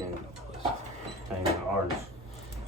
and I ain't an artist.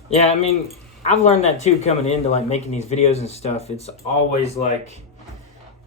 Yeah, I mean, I've learned that too coming into like making these videos and stuff. It's always like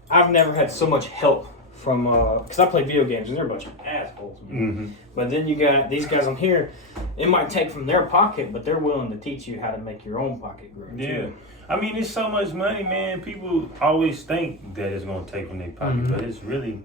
I've never had so much help from because I play video games and they're a bunch of assholes. Mm-hmm. But then you got these guys on here. It might take from their pocket, but they're willing to teach you how to make your own pocket grow. Yeah. Too. I mean, it's so much money, man. People always think that it's going to take from their pocket, but it's really.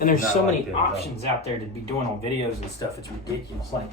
And there's so like many that, options out there to be doing on videos and stuff. It's ridiculous. Like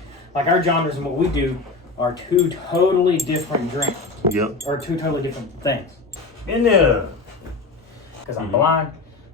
our genres and what we do are two totally different drinks. Yep. Or two totally different things. In there. Because I'm blind.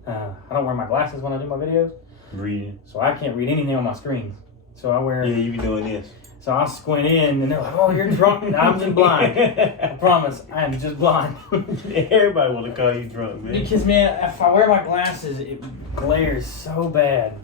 I don't wear my glasses when I do my videos. Reading. So I can't read anything on my screen. So I wear... Yeah, you be doing this. So I squint in and they're like, oh, you're drunk. And I'm just blind. I promise, I am just blind. Everybody want to call you drunk, man. Because, man, if I wear my glasses, it glares so bad.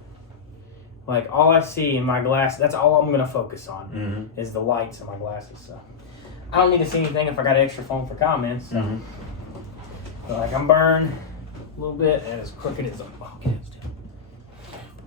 Like, all I see in my glass, that's all I'm going to focus on is the lights in my glasses. So I don't need to see anything if I got an extra phone for comments. So. But, like, I'm burned a little bit and as crooked as a bucket.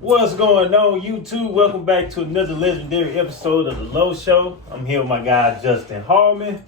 What's going on, YouTube? Welcome back to another legendary episode of The Low Show. I'm here with my guy, Justin Hallman,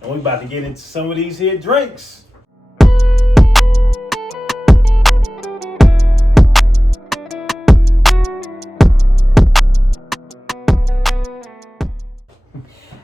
and we about to get into some of these here drinks.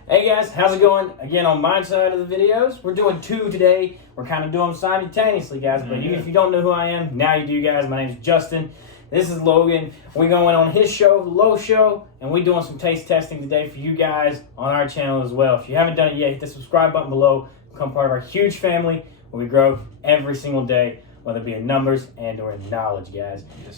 Hey guys, how's it going? Again, on my side of the videos, we're doing two today. We're kind of doing them simultaneously, guys, but if you don't know who I am, now you do, guys. My name's Justin. This is Logan. We're going on his show, The Low Show, and we're doing some taste testing today for you guys on our channel as well. If you haven't done it yet, hit the subscribe button below. Become part of our huge family where we grow every single day, whether it be in numbers and or in knowledge, guys. Yes,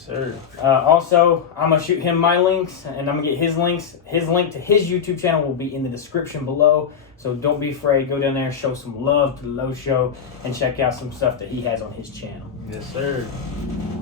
sir. Also, I'm going to shoot him my links, and I'm going to get his links. His link to his YouTube channel will be in the description below. So don't be afraid. Go down there and show some love to The Low Show and check out some stuff that he has on his channel. Yes, sir.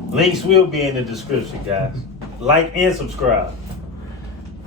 Links will be in the description, guys. Like and subscribe.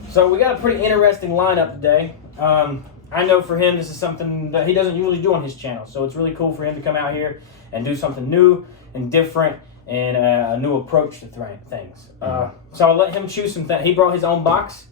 So we got a pretty interesting lineup today. I know for him, this is something that he doesn't usually do on his channel. So it's really cool for him to come out here and do something new and different and a new approach to things. So I'll let him choose some things. He brought his own box.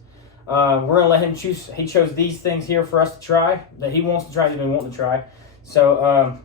We're going to let him choose. He chose these things here for us to try that he wants to try, he's been wanting to try. So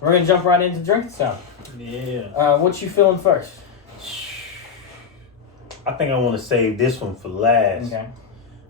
we're going to jump right into drinking some. Yeah. What you feeling first? I think I want to save this one for last. Okay.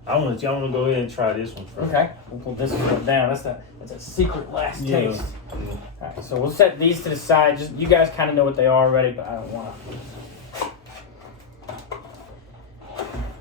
I want to go ahead and try this one first. Okay. We'll pull this one down. That's a secret last taste. Yeah. All right, so we'll set these to the side. Just you guys kind of know what they are already, but I don't want to.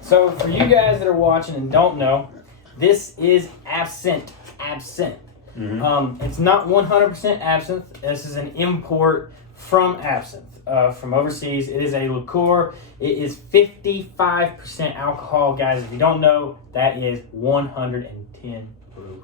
So for you guys that are watching and don't know, this is absinthe. Absinthe. It's not 100% absinthe. This is an import from absinthe, from overseas. It is a liqueur. It is 55% alcohol, guys. If you don't know, that is 110 proof.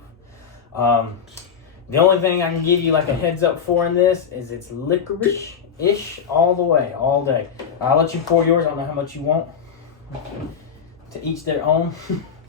The only thing I can give you like a heads up for in this is it's licorice-ish all the way, all day. I'll let you pour yours. I don't know how much you want. To each their own.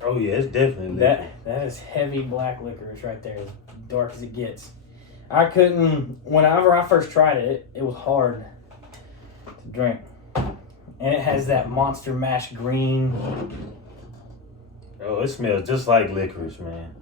Oh yeah, it's definitely that is heavy black licorice right there, as dark as it gets. I couldn't, whenever I first tried it, it was hard to drink. And it has that monster mash green. Oh, it smells just like licorice, man.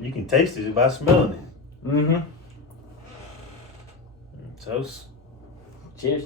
You can taste it by smelling it. Toast. Cheers.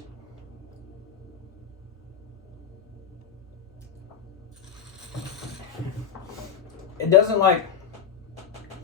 It doesn't like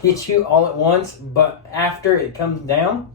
hit you all at once, but after it comes down,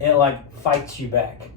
it like fights you back.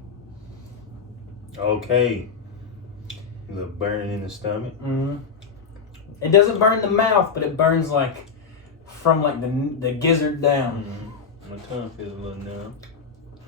Okay. A little burning in the stomach. It doesn't burn the mouth, but it burns like from like the gizzard down. My tongue feels a little numb.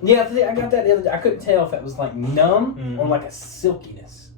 Yeah, I got that the other day. I couldn't tell if it was like numb or like a silkiness.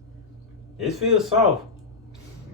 It feels soft.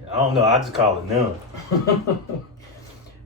I don't know. I just call it numb.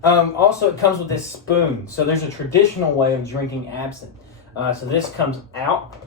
Also, it comes with this spoon. So there's a traditional way of drinking absinthe. So this comes out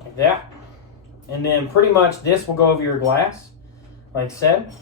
like that. And then pretty much this will go over your glass. Like I said,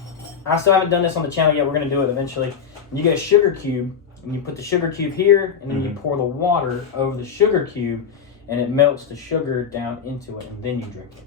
I still haven't done this on the channel yet. We're going to do it eventually. And you get a sugar cube. And you put the sugar cube here, and then you pour the water over the sugar cube, and it melts the sugar down into it, and then you drink it.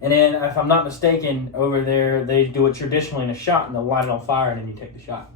And then, if I'm not mistaken, over there they do it traditionally in a shot, and they'll light it on fire, and then you take the shot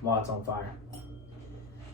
while it's on fire.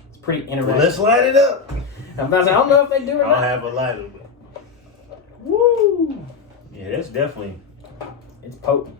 It's pretty interesting. Well, let's light it up. I don't know if they do it or I not. don't have a lighter. But... Woo! Yeah, that's definitely. It's potent.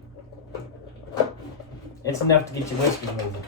It's enough to get your whiskey moving.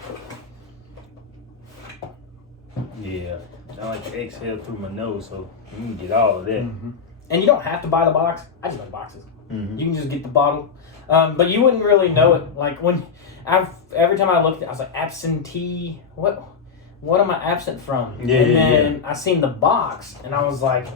Yeah, I like to exhale through my nose, so you can get all of that. Mm-hmm. And you don't have to buy the box. I just buy the boxes. Mm-hmm. You can just get the bottle. But you wouldn't really know it. Like when every time I looked at it, I was like, absentee. What am I absent from? Yeah, and then I seen the box, and I was like,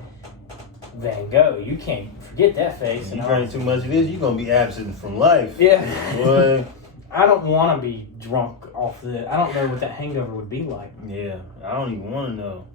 Van Gogh, you can't forget that face. If you drink too much of this, you're gonna be absent from life. Yeah. Boy. I don't want to be drunk off the. I don't know what that hangover would be like. Yeah, I don't even want to know.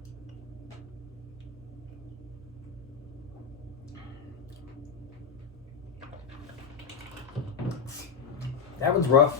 That one's rough.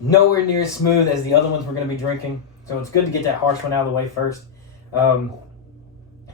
Nowhere near as smooth as the other ones we're going to be drinking. So it's good to get that harsh one out of the way first. None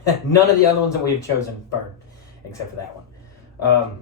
of the other ones that we have chosen burn, except for that one.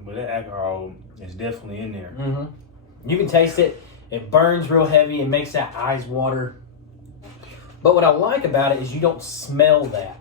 But that alcohol is definitely in there. Mm-hmm. You can taste it. It burns real heavy. It makes that eyes water. But what I like about it is you don't smell that.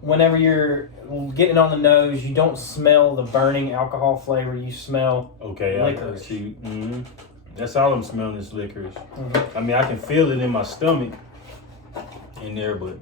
Whenever you're getting on the nose, you don't smell the burning alcohol flavor. You smell licorice. Mm-hmm. That's all I'm smelling is licorice. Mm-hmm. I mean, I can feel it in my stomach in there, but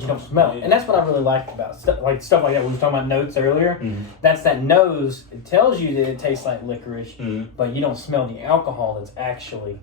you don't smell it. And that's what I really like about stuff like that. We were talking about notes earlier. Mm-hmm. That's that nose. It tells you that it tastes like licorice, mm-hmm. but you don't smell the alcohol that's actually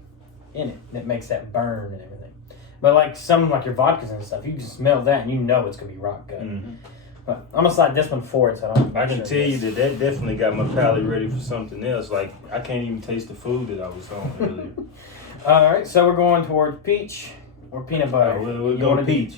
in it that makes that burn and everything. But like your vodkas and stuff, you can smell that and you know it's gonna be rock good. Mm-hmm. But I'm gonna slide this one forward, so I can tell you that definitely got my palate ready for something else. Like I can't even taste the food that I was on earlier. All right, so we're going towards peach or peanut butter. We'll go peach.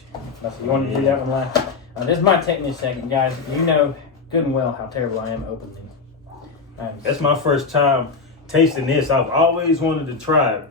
You want to do that one last? This might take me a second, guys. You know good and well how terrible I am at opening these. That's my first time tasting this. I've always wanted to try it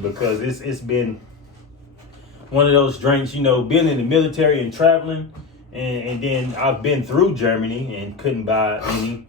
because it's been one of those drinks, you know, being in the military and traveling, and then I've been through Germany and couldn't buy any,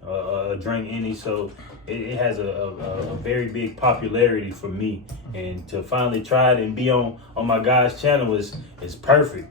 drink any, so it has a very big popularity for me. And to finally try it and be on my guy's channel is perfect.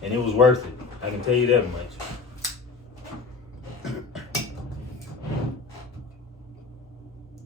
And it was worth it. I can tell you that much.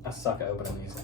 I suck at opening these.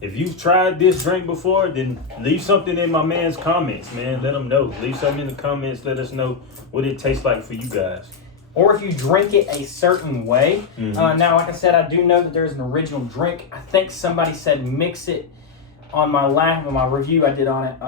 If you've tried this drink before, then leave something in my man's comments, man. Let him know. Leave something in the comments. Let us know what it tastes like for you guys. Or if you drink it a certain way. Mm-hmm. Now, like I said, I do know that there's an original drink. I think somebody said mix it on my review I did on it.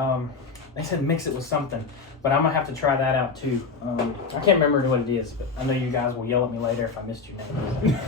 They said mix it with something. But I'm going to have to try that out too. I can't remember what it is, but I know you guys will yell at me later if I missed your name.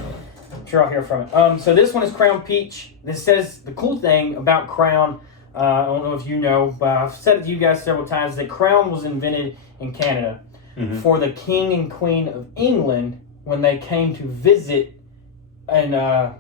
I'm sure I'll hear from it. So this one is Crown Peach. This says the cool thing about Crown, I don't know if you know, but I've said it to you guys several times, that Crown was invented in Canada for the King and Queen of England when they came to visit in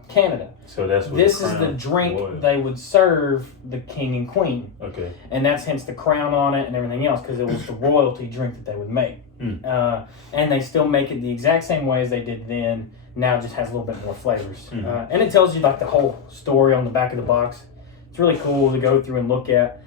Canada. So that's what this is the drink they would serve the King and Queen. Okay. And that's hence the crown on it and everything else, because it was the royalty drink that they would make. And they still make it the exact same way as they did then. Now it just has a little bit more flavors. And it tells you like the whole story on the back of the box. It's really cool to go through and look at.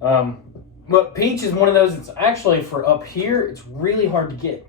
But peach is one of those that's actually, for up here, it's really hard to get.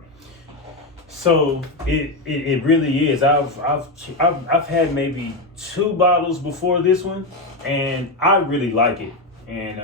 So it really is. I've had maybe 2 bottles before this one, and I really like it. And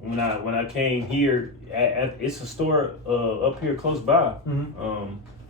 when I came here, it's a store up here close by.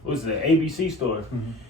What was it? ABC store.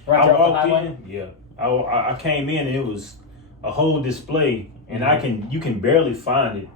Right I there walked off the highway? in. Yeah, I came in and it was a whole display, and you can barely find it.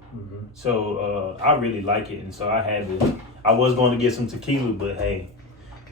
So I really like it, and so I was going to get some tequila, but hey,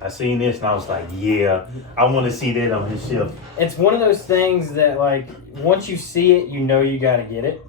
I seen this and I was like, yeah, I want to see that on his shelf. It's one of those things that, like, once you see it, you know you got to get it.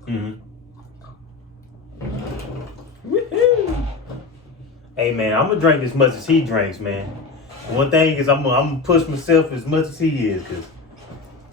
Woohoo! Hey man, I'm gonna drink as much as he drinks, man. One thing is I'm gonna push myself as much as he is, cause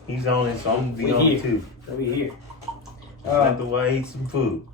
he's on it, so I'm gonna be on it too. Over here. After I eat some food.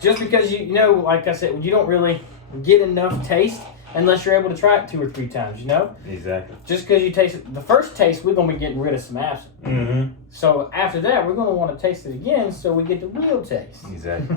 Just because you know, like I said, you don't really get enough taste unless you're able to try it 2 or 3 times, you know? Exactly. Just because you taste it, the first taste, we're going to be getting rid of some absinthe. Mm-hmm. So after that, we're going to want to taste it again so we get the real taste. Exactly.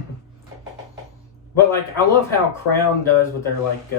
But like, I love how Crown does with their like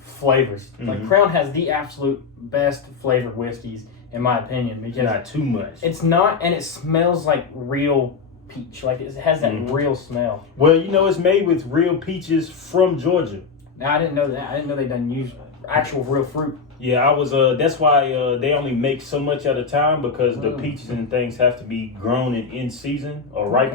flavors. Mm-hmm. Like Crown has the absolute best flavored whiskeys, in my opinion. Because not too much. It's not, and it smells like real peach. Like it has that real smell. Well, you know, it's made with real peaches from Georgia. Now, I didn't know that. I didn't know they didn't use actual real fruit. Yeah, I was. That's why they only make so much at a time, because the peaches and things have to be grown and in season or ripe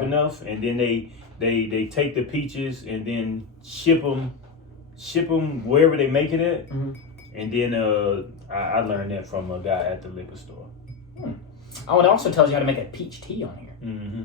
enough, and then they take the peaches and then ship them wherever they make it at. Mm-hmm. And then I learned that from a guy at the liquor store. Oh, it also tells you how to make a peach tea on here. Mm-hmm.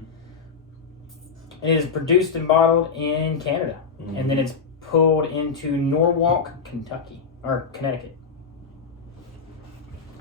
It is produced and bottled in Canada, and then it's pulled into Norwalk, Kentucky, or Connecticut.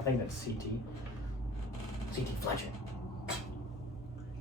I think that's CT Fletcher.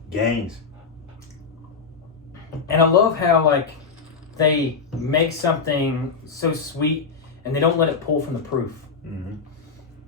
Gaines. And I love how like they make something so sweet and they don't let it pull from the proof. Mm-hmm.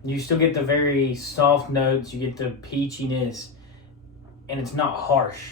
You still get the very soft notes, you get the peachiness, and it's not harsh.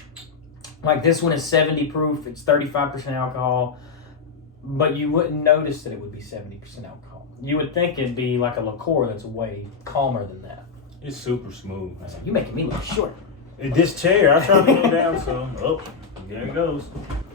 Like this one is 70 proof, it's 35% alcohol, but you wouldn't notice that it would be 70% alcohol. You would think it'd be like a liqueur that's way calmer than that. It's super smooth. I was like, you're making me look short. This chair, I tried to go down, so there it goes.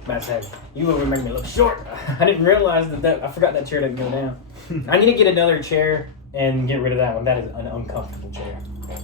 Matt said, you would make me look short. I didn't realize that I forgot that chair didn't go down. I need to get another chair and get rid of that one. That is an uncomfortable chair.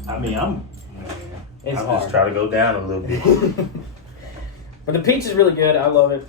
I mean, I'm hard. just trying to go down a little bit. But the peach is really good. I love it.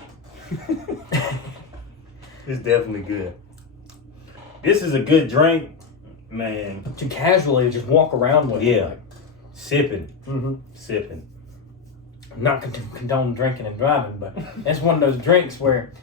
It's definitely good. This is a good drink, man. To casually just walk around with. Yeah. Sipping. Mm-hmm. Sipping. I'm not condone drinking and driving, but it's one of those drinks where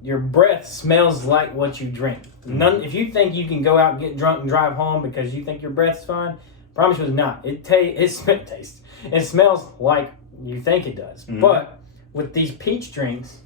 your breath smells like what you drink. If you think you can go out and get drunk and drive home because you think your breath's fine, promise you it's not. It tastes. It smells like you think it does. Mm-hmm. But with these peach drinks,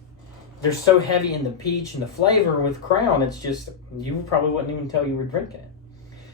they're so heavy in the peach and the flavor with Crown, it's just, you probably wouldn't even tell you were drinking it.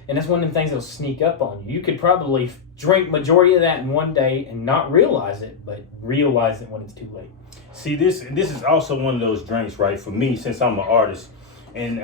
And that's one of the things that'll sneak up on you. You could probably drink majority of that in one day and not realize it, but realize it when it's too late. See, this is also one of those drinks, right? For me, since I'm an artist, and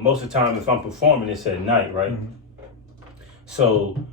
most of the time if I'm performing, it's at night, right? Mm-hmm. So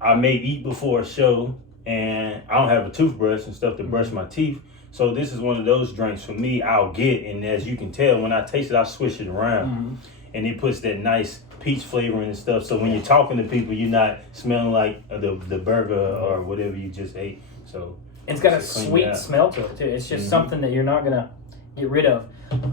I may eat before a show, and I don't have a toothbrush and stuff to brush my teeth. So this is one of those drinks for me I'll get, and as you can tell, when I taste it, I swish it around. And it puts that nice peach flavoring and stuff. So when you're talking to people, you're not smelling like the burger or whatever you just ate. So it's got a sweet smell to it too. It's just something that you're not gonna get rid of.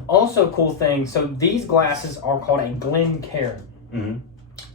Also, cool thing. So these glasses are called a Glencairn.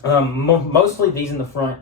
Mostly these in the front.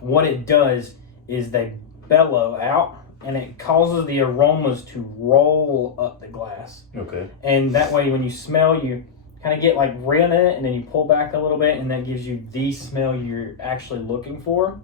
What it does is they bellow out, and it causes the aromas to roll up the glass. Okay. And that way, when you smell, you kind of get like red in it, and then you pull back a little bit, and that gives you the smell you're actually looking for.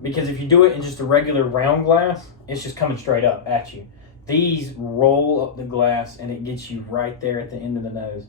Because if you do it in just a regular round glass, it's just coming straight up at you. These roll up the glass, and it gets you right there at the end of the nose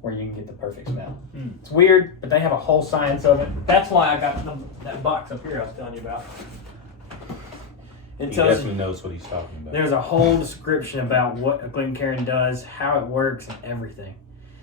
where you can get the perfect smell. It's weird, but they have a whole science of it. That's why I got that box up here I was telling you about. He definitely knows what he's talking about. There's a whole description about what a Glencairn does, how it works, and everything.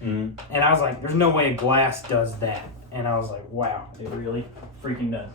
And I was like, there's no way a glass does that. And I was like, wow, it really freaking does.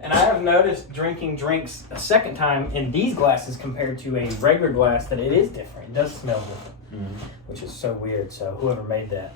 And I have noticed drinking drinks a second time in these glasses compared to a regular glass that it is different. It does smell different, which is so weird. So whoever made that.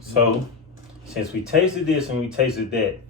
So since we tasted this and we tasted that,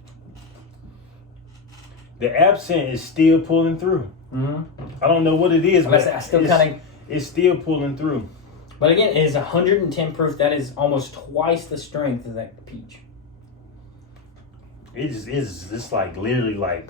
the absinthe is still pulling through. I don't know what it is, but it's still pulling through. But again, it is 110 proof. That is almost twice the strength of that peach. It's like literally like,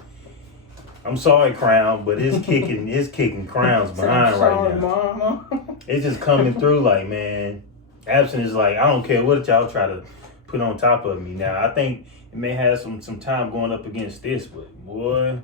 I'm sorry, Crown, but it's kicking crowns behind right now. Mama. It's just coming through like, man, absinthe is like, I don't care what y'all try to put on top of me. Now I think it may have some time going up against this, but boy.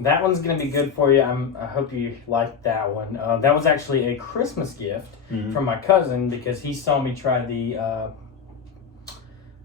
That one's gonna be good for you. I hope you like that one. That was actually a Christmas gift from my cousin because he saw me try the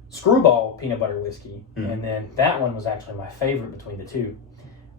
Screwball peanut butter whiskey, and then that one was actually my favorite between the two.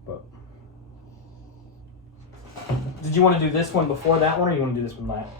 But did you want to do this one before that one, or you want to do this one last?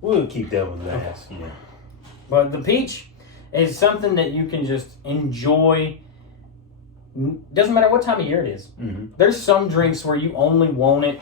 We'll keep that one last. Okay. Yeah. But the peach is something that you can just enjoy. Doesn't matter what time of year it is. There's some drinks where you only want it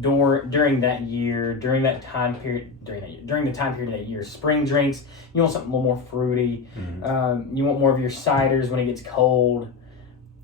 during that year, during the time period of that year. Spring drinks, you want something a little more fruity. You want more of your ciders when it gets cold.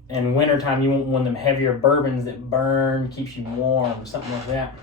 And wintertime, you want one of them heavier bourbons that burn, keeps you warm, something like that.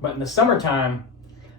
But in the summertime,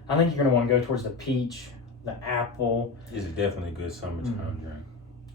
I think you're going to want to go towards the peach, the apple. It's definitely a good summertime drink.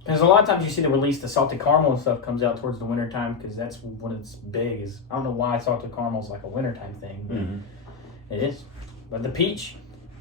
Because a lot of times you see the release, the salted caramel and stuff comes out towards the wintertime because that's when it's big. I don't know why salted caramel is like a wintertime thing, but it is. But the peach,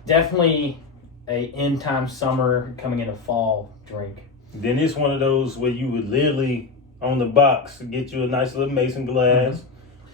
definitely a end time summer coming into fall drink. Then it's one of those where you would literally on the box get you a nice little mason glass,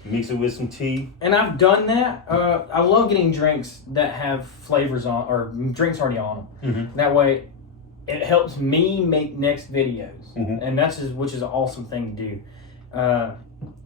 mix it with some tea. And I've done that. I love getting drinks that have flavors on, or drinks already on them. That way, it helps me make next videos, and which is an awesome thing to do.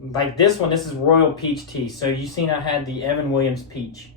Like this one, this is Royal Peach Tea. So you seen I had the Evan Williams Peach.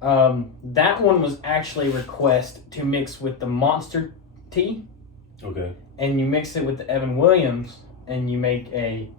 That one was actually a request to mix with the Monster Tea. Okay. And you mix it with the Evan Williams, and you make a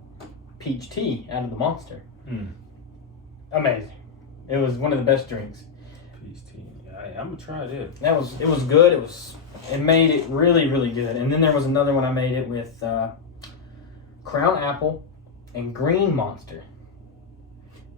peach tea out of the Monster. Amazing. It was one of the best drinks. Peach tea. I'm gonna try this. It was good. It made it really, really good. And then there was another one I made it with Crown Apple and Green Monster.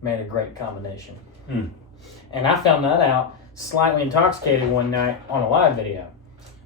Made a great combination. And I found that out slightly intoxicated one night on a live video.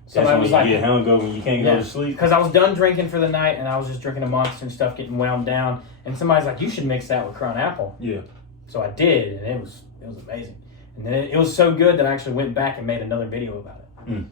So I was like, you get hungover when you can't go to sleep. Because I was done drinking for the night and I was just drinking a Monster and stuff, getting wound down. And somebody's like, you should mix that with Crown Apple. Yeah. So I did, and it was amazing. And then it was so good that I actually went back and made another video about it.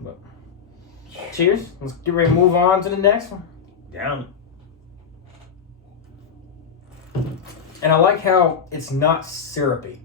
But, cheers. Let's get ready to move on to the next one. Down. And I like how it's not syrupy.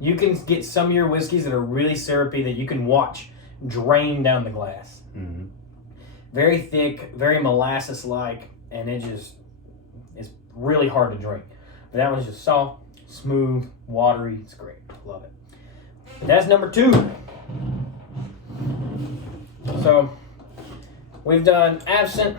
You can get some of your whiskeys that are really syrupy that you can watch drain down the glass. Very thick, very molasses-like, and it's really hard to drink. But that one's just soft, smooth, watery. It's great. Love it. But that's number 2. So we've done absinthe,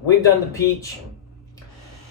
we've done the peach.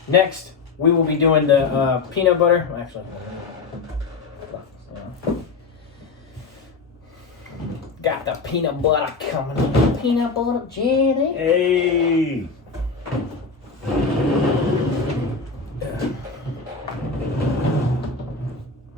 Next, we will be doing the peanut butter. Actually, got the peanut butter coming in. Peanut butter jelly. Hey.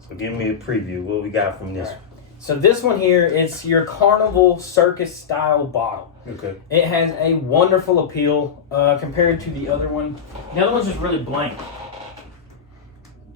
So give me a preview. What we got from this one? So this one here, it's your Carnival Circus style bottle. Okay. It has a wonderful appeal compared to the other one. The other one's just really blank.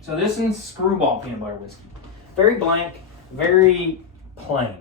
So this one's Screwball peanut butter whiskey. Very blank, very plain.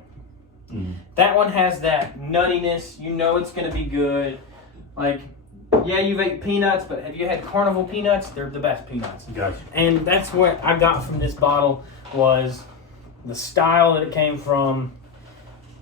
That one has that nuttiness. You know it's going to be good. Like, yeah, you've ate peanuts, but have you had Carnival peanuts? They're the best peanuts. Gotcha. And that's what I got from this bottle was the style that it came from,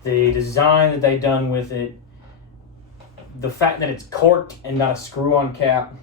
the design that they done with it, the fact that it's corked and not a screw-on cap.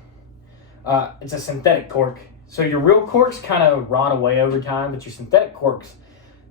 It's a synthetic cork. So your real corks kind of rot away over time, but your synthetic corks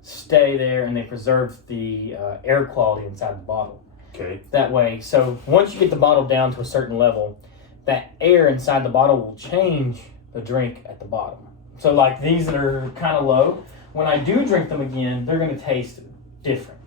stay there and they preserve the air quality inside the bottle. Okay. That way, so once you get the bottle down to a certain level, that air inside the bottle will change the drink at the bottom. So like these that are kind of low, when I do drink them again, they're going to taste different.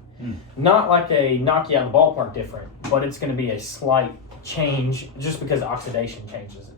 Not like a knock you out of the ballpark different, but it's going to be a slight change just because oxidation changes it.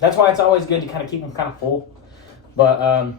That's why it's always good to kind of keep them kind of full. But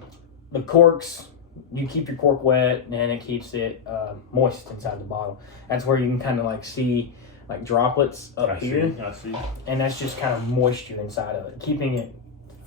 the corks, you keep your cork wet and it keeps it moist inside the bottle. That's where you can kind of like see like droplets up here. I see. And that's just kind of moisture inside of it, keeping it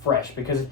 fresh. Because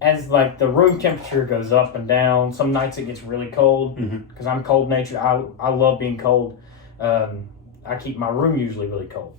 as like the room temperature goes up and down, some nights it gets really cold. Because I'm cold natured. I love being cold. I I keep my room usually really cold.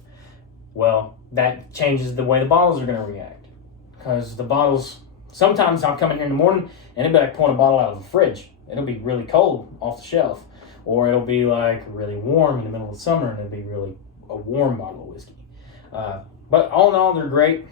Well, that changes the way the bottles are going to react. Because the bottles, sometimes I'll come in here in the morning and it'll be like pulling a bottle out of the fridge. It'll be really cold off the shelf. Or it'll be like really warm in the middle of summer and it'll be really a warm bottle of whiskey. But all in all, they're great.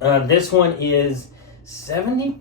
This one is 70%.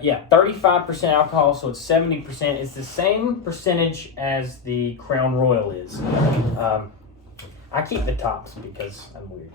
Yeah, 35% alcohol, so it's 70%. It's the same percentage as the Crown Royal is. I keep the tops because I'm weird.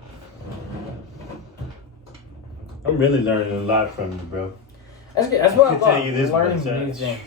I'm really learning a lot from you, bro. That's good. That's what I Tell you love, this learning much, new things.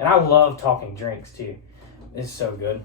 And I love talking drinks, too. It's so good.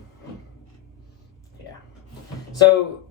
Yeah. So,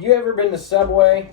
you ever been to Subway?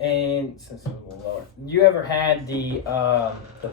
And since it was a little lower, you ever had the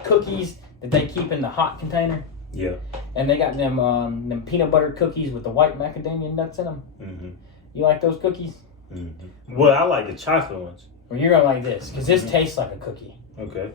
cookies that they keep in the hot container? Yeah. And they got them peanut butter cookies with the white macadamia nuts in them. Mm-hmm. You like those cookies? Mm-hmm. Well, I like the chocolate ones. Well, you're gonna like this because this tastes like a cookie. Okay.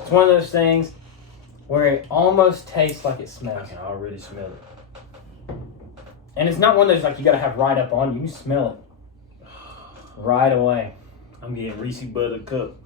It's one of those things where it almost tastes like it smells. I can already smell it. And it's not one of those like you gotta have right up on. You can smell it right away. I'm getting Reese Buttercup.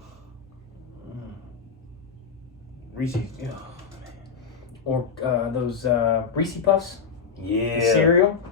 Reese's. Oh, Or those Reese Puffs. yeah. The cereal.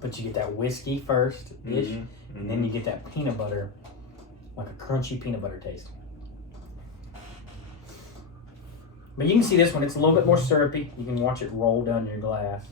But you get that whiskey first, and then you get that peanut butter, like a crunchy peanut butter taste. But you can see this one; it's a little bit more syrupy. You can watch it roll down your glass.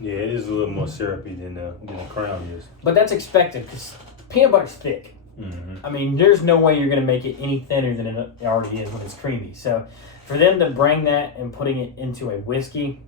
Yeah, it is a little more syrupy than the Crown is. But that's expected because peanut butter's thick. Mm-hmm. I mean, there's no way you're going to make it any thinner than it already is when it's creamy. So, for them to bring that and putting it into a whiskey,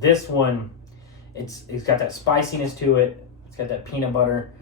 this one. It's got that spiciness to it. It's got that peanut butter.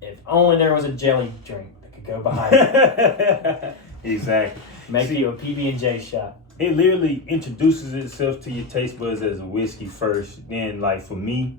If only there was a jelly drink that could go behind it. Exactly. Make you a PB&J shot. It literally introduces itself to your taste buds as a whiskey first. Then, like for me,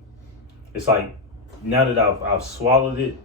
it's like now that I've swallowed it,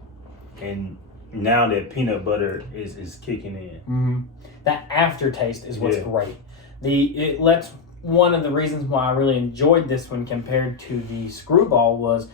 and now that peanut butter is kicking in. Mm-hmm. That aftertaste is what's great. It lets. One of the reasons why I really enjoyed this one compared to the Screwball was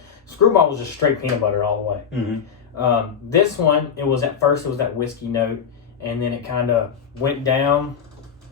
just straight peanut butter all the way. Mm-hmm. This one, it was that whiskey note, and then it kind of went down,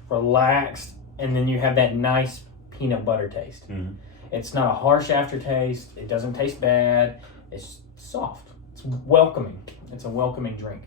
relaxed, and then you have that nice peanut butter taste. Mm-hmm. It's not a harsh aftertaste. It doesn't taste bad. It's soft. It's welcoming. It's a welcoming drink.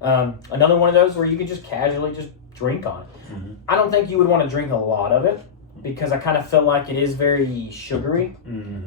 Another one of those where you could just casually just drink on it. Mm-hmm. I don't think you would want to drink a lot of it because I kind of feel like it is very sugary,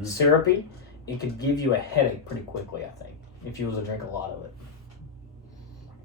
syrupy. It could give you a headache pretty quickly, I think, if you was to drink a lot of it.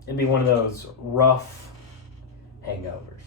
It'd be one of those rough hangovers.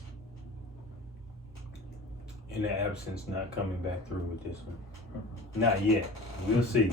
And the absinthe not coming back through with this one. Not yet. We'll see.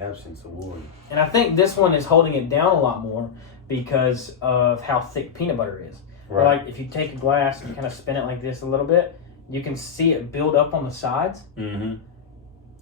Absinthe award. And I think this one is holding it down a lot more because of how thick peanut butter is. Right. Like if you take a glass and you kind of spin it like this a little bit, you can see it build up on the sides. Mm-hmm.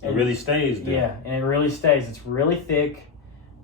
It really stays there. Yeah, and it really stays. It's really thick,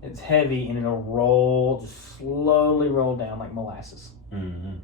it's heavy, and it'll just slowly roll down like molasses. Mm-hmm.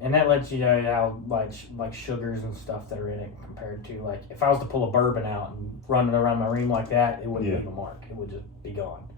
And that lets you know how like sugars and stuff that are in it compared to like if I was to pull a bourbon out and run it around my room like that, it wouldn't leave a mark. It would just be gone.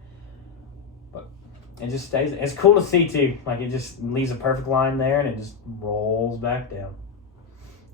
But it just stays. It's cool to see too. Like it just leaves a perfect line there and it just rolls back down.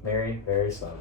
Very, very slowly.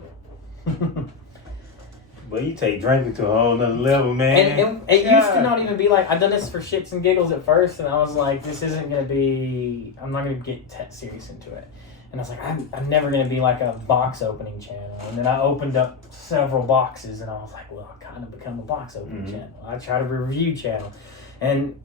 But you take drinking to a whole nother level, man. And it used to not even be like, I've done this for shits and giggles at first, and I was like, this isn't going to be, I'm not going to get serious into it. And I was like, I'm never going to be like a box opening channel. And then I opened up several boxes, and I was like, well, I kind of become a box opening channel. I try to review channel. And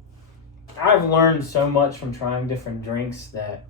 I've learned so much from trying different drinks that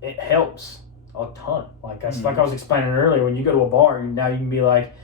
it helps a ton. Like like I was explaining earlier, when you go to a bar, now you can be like,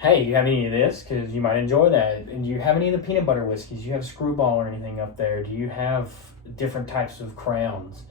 hey, you have any of this? Because you might enjoy that. And do you have any of the peanut butter whiskeys? Do you have Screwball or anything up there? Do you have different types of Crowns?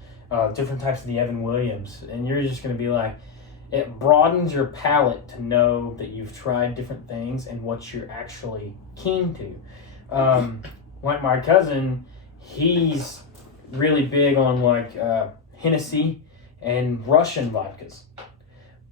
Different types of the Evan Williams? And you're just going to be like, it broadens your palate to know that you've tried different things and what you're actually keen to. Like my cousin, he's really big on like Hennessy and Russian vodkas.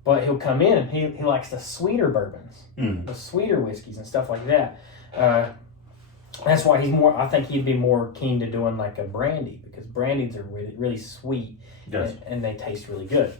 But he'll come in and he likes the sweeter bourbons, the sweeter whiskeys and stuff like that. That's why I think he'd be more keen to doing like a brandy, because brandies are really, really sweet and they taste really good.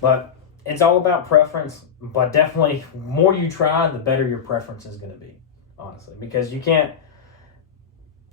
But it's all about preference, but definitely more you try, the better your preference is going to be, honestly. Because you can't,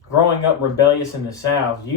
growing up rebellious in the South,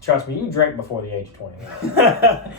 trust me, you drank before the age of 21.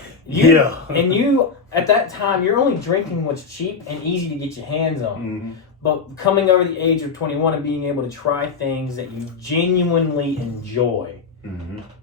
And you, at that time, you're only drinking what's cheap and easy to get your hands on. Mm-hmm. But coming over the age of 21 and being able to try things that you genuinely enjoy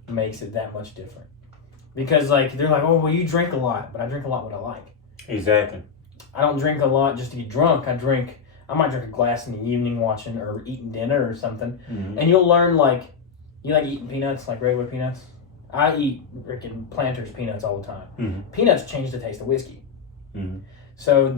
makes it that much different. Because like they're like, oh, well, you drink a lot, but I drink a lot what I like. Exactly. I don't drink a lot just to get drunk. I might drink a glass in the evening watching or eating dinner or something. And you'll learn, like, you like eating peanuts, like regular peanuts? I eat freaking Planters peanuts all the time. Peanuts change the taste of whiskey. So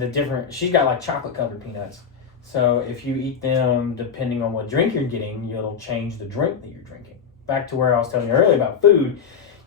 she's got like chocolate covered peanuts. So if you eat them, depending on what drink you're getting, it'll change the drink that you're drinking. Back to where I was telling you earlier about food.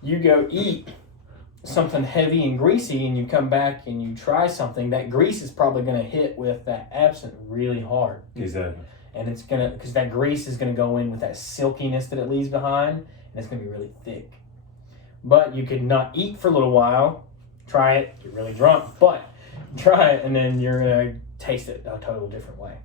You go eat something heavy and greasy and you come back and you try something, that grease is probably going to hit with that absinthe really hard. Exactly. And it's going to, because that grease is going to go in with that silkiness that it leaves behind, and it's going to be really thick. But you could not eat for a little while, try it, get really drunk, but try it, and then you're going to taste it a total different way.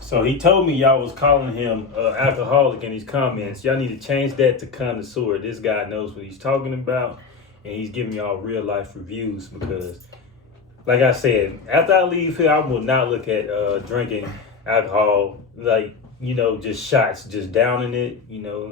So he told me y'all was calling him alcoholic in his comments. Y'all need to change that to connoisseur. This guy knows what he's talking about, and he's giving y'all real life reviews, because, like I said, after I leave here, I will not look at drinking alcohol like, just shots, just downing it.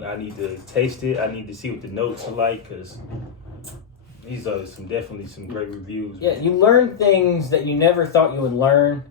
I need to taste it. I need to see what the notes are like, because these are definitely some great reviews. Yeah, you learn things that you never thought you would learn.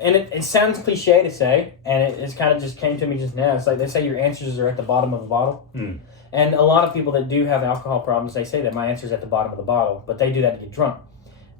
And it sounds cliche to say, and it's kind of just came to me just now. It's like they say your answers are at the bottom of the bottle. And a lot of people that do have alcohol problems, they say that my answer's at the bottom of the bottle, but they do that to get drunk.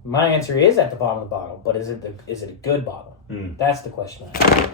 My answer is at the bottom of the bottle, but is it a good bottle? That's the question I have.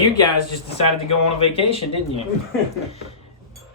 You guys just decided to go on a vacation, didn't you?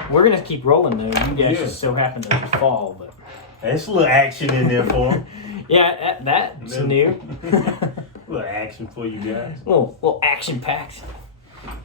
We're going to keep rolling, though. You guys just so happen to fall, but... There's a little action in there for him. Yeah, that's new. A little action for you guys. A little action packed.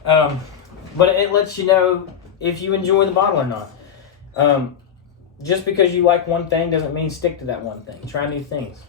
But it lets you know if you enjoy the bottle or not. Just because you like one thing doesn't mean stick to that one thing. Try new things.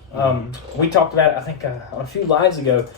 We talked about it, I think, a few lives ago.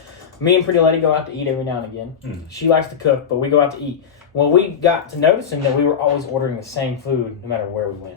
Me and Pretty Lady go out to eat every now and again. She likes to cook, but we go out to eat. Well, we got to noticing that we were always ordering the same food no matter where we went.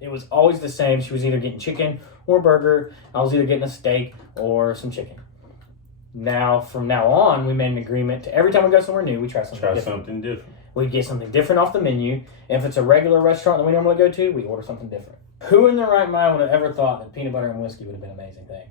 It was always the same. She was either getting chicken or burger. I was either getting a steak or some chicken. Now, from now on, we made an agreement to every time we go somewhere new, we try something different. We get something different off the menu. If it's a regular restaurant that we normally go to, we order something different. Who in their right mind would have ever thought that peanut butter and whiskey would have been an amazing thing?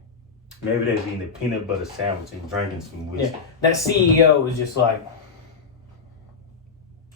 Maybe they're eating a peanut butter sandwich and drinking some whiskey. Yeah, that CEO was just like,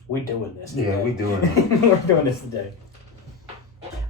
we doing this today. Yeah, we doing it. We're doing this today.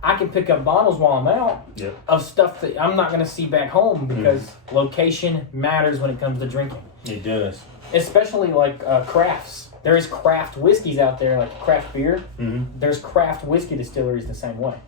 I can pick up bottles while I'm out of stuff that I'm not going to see back home, because location matters when it comes to drinking. It does. Especially like crafts. There is craft whiskeys out there, like craft beer. There's craft whiskey distilleries the same way.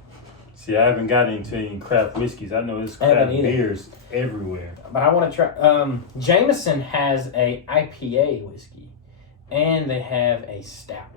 See, I haven't gotten into any craft whiskeys. I know there's craft beers everywhere. But I want to try. Jameson has a IPA whiskey, and they have a stout.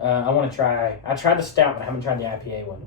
I want to try. I tried the stout, but I haven't tried the IPA one.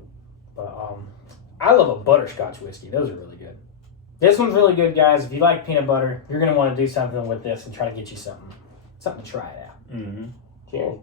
But I love a butterscotch whiskey. Those are really good. This one's really good, guys. If you like peanut butter, you're going to want to do something with this and try to get you something to try it out. Cheers.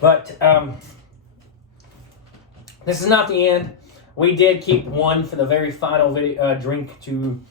But this is not the end. We did keep one for the very final drink to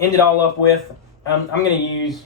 end it all up with. I'm going to use...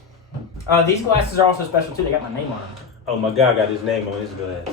these glasses are also special, too. They got my name on them. Oh, my God got his name on his glass.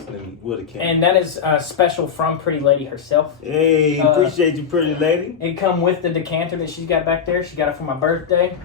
And that is special from Pretty Lady herself. Hey, appreciate you, Pretty Lady. It come with the decanter that she's got back there. She got it for my birthday.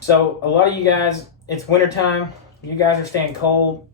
So, a lot of you guys, it's wintertime. You guys are staying cold.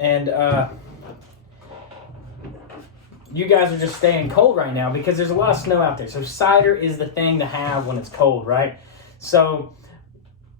And you guys are just staying cold right now because there's a lot of snow out there. So cider is the thing to have when it's cold, right? So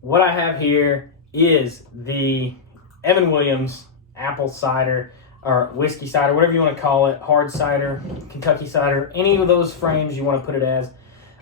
what I have here is the Evan Williams apple cider or whiskey cider, whatever you want to call it, hard cider, Kentucky cider, any of those frames you want to put it as.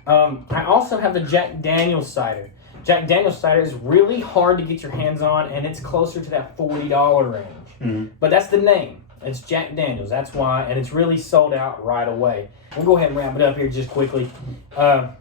I also have the Jack Daniel's cider. Jack Daniel's cider is really hard to get your hands on, and it's closer to that $40 range. Mm-hmm. But that's the name. It's Jack Daniel's. That's why, and it's really sold out right away. We'll go ahead and wrap it up here just quickly. But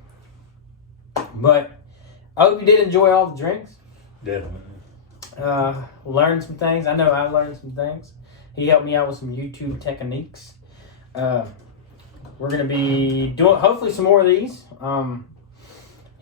I hope you did enjoy all the drinks. Definitely. Learned some things. I know I learned some things. He helped me out with some YouTube techniques. We're going to be doing, hopefully, some more of these.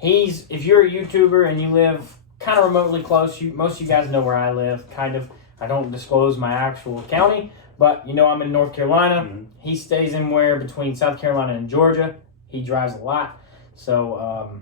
If you're a YouTuber and you live kind of remotely close, most of you guys know where I live, kind of. I don't disclose my actual county, but you know I'm in North Carolina. Mm-hmm. He stays anywhere between South Carolina and Georgia. He drives a lot. So,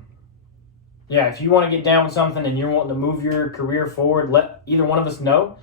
yeah, if you want to get down with something and you're wanting to move your career forward, let either one of us know.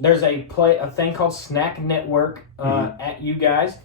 There's a thing called Snack Network at you guys.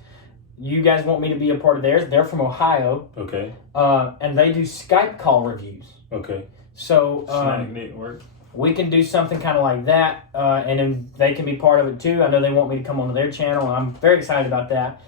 You guys want me to be a part of theirs. They're from Ohio. Okay. And they do Skype call reviews. Okay. So Snack Network. We can do something kind of like that, and then they can be part of it too. I know they want me to come onto their channel, and I'm very excited about that.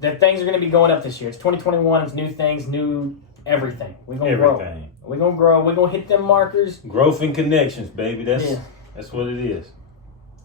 The things are going to be going up this year. It's 2021. It's new things, new everything. We're going to grow. We're going to grow. We're going to hit them markers. Growth and connections, baby. That's what it is.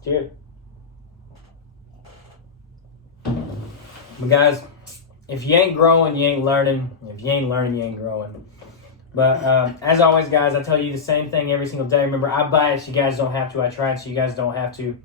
Cheers. But guys, if you ain't growing, you ain't learning. If you ain't learning, you ain't growing. But as always, guys, I tell you the same thing every single day. Remember, I buy it so you guys don't have to. I try it so you guys don't have to.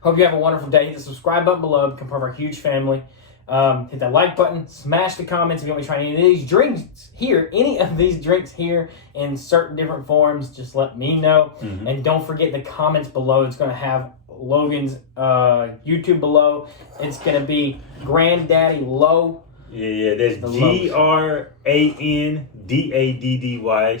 Hope you have a wonderful day. Hit the subscribe button below. Become part of our huge family. Hit that like button. Smash the comments if you want me to try any of these drinks here. Any of these drinks here in certain different forms. Just let me know. Mm-hmm. And don't forget the comments below. It's going to have Logan's YouTube below. It's going to be Granddaddy Low. Yeah, that's GRANDADDY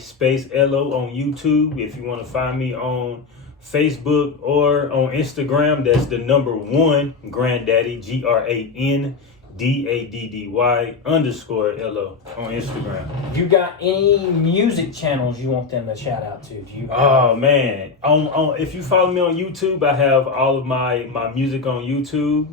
space LO on YouTube. If you want to find me on Facebook or on Instagram, that's the number 1 Granddaddy, GRANDADDY _LO on Instagram. You got any music channels you want them to shout out to? Oh man, if you follow me on YouTube, I have all of my music on YouTube.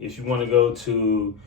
If you want to go to,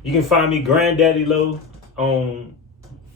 you can find me Granddaddy Low on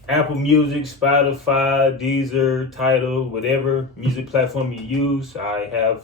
Apple Music, Spotify, Deezer, Tidal, whatever music platform you use. I have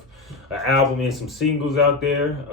an album and some singles out there.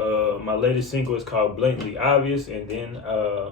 My latest single is called Blatantly Obvious, and then I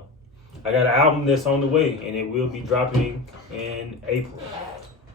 got an album that's on the way, and it will be dropping in April.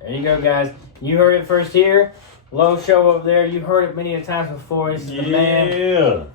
There you go, guys. You heard it first here. Low Show over there. You've heard it many times before. This is the man.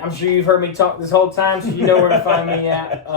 I'm sure you've heard me talk this whole time, so you know where to find me at.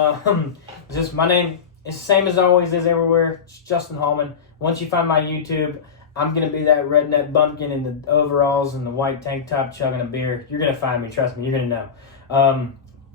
Just my name is the same as always is everywhere. It's Justin Hallman. Once you find my YouTube, I'm going to be that redneck bumpkin in the overalls and the white tank top chugging a beer. You're going to find me. Trust me. You're going to know.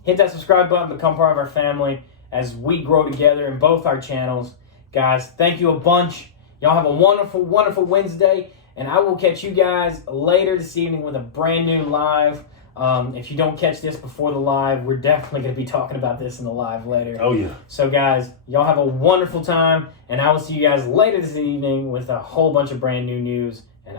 Hit that subscribe button. Become part of our family as we grow together in both our channels. Guys, thank you a bunch. Y'all have a wonderful, wonderful Wednesday. And I will catch you guys later this evening with a brand new live. If you don't catch this before the live, we're definitely going to be talking about this in the live later. Oh, yeah. So, guys, y'all have a wonderful time, and I will see you guys later this evening with a whole bunch of brand new news, and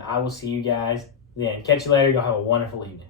I will see you guys then. Catch you later. Y'all have a wonderful evening.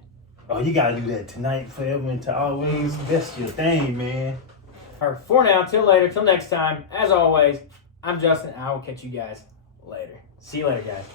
Oh, you got to do that tonight, forever, and to always. That's your thing, man. All right, for now, till later, till next time, as always, I'm Justin, and I will catch you guys later. See you later, guys.